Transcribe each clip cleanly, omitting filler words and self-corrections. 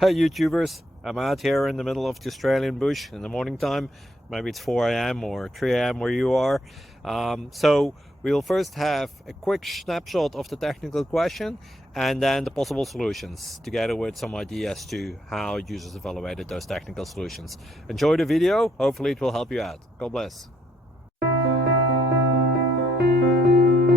Hey YouTubers, I'm out here in the middle of the Australian bush in the morning time. Maybe it's 4 a.m. or 3 a.m. where you are. So we'll first have a quick snapshot of the technical question and then the possible solutions, together with some ideas to how users evaluated those technical solutions. Enjoy the video, hopefully it will help you out. God bless.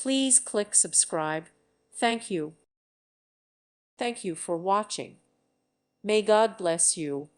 Please click subscribe. Thank you. Thank you for watching. May God bless you.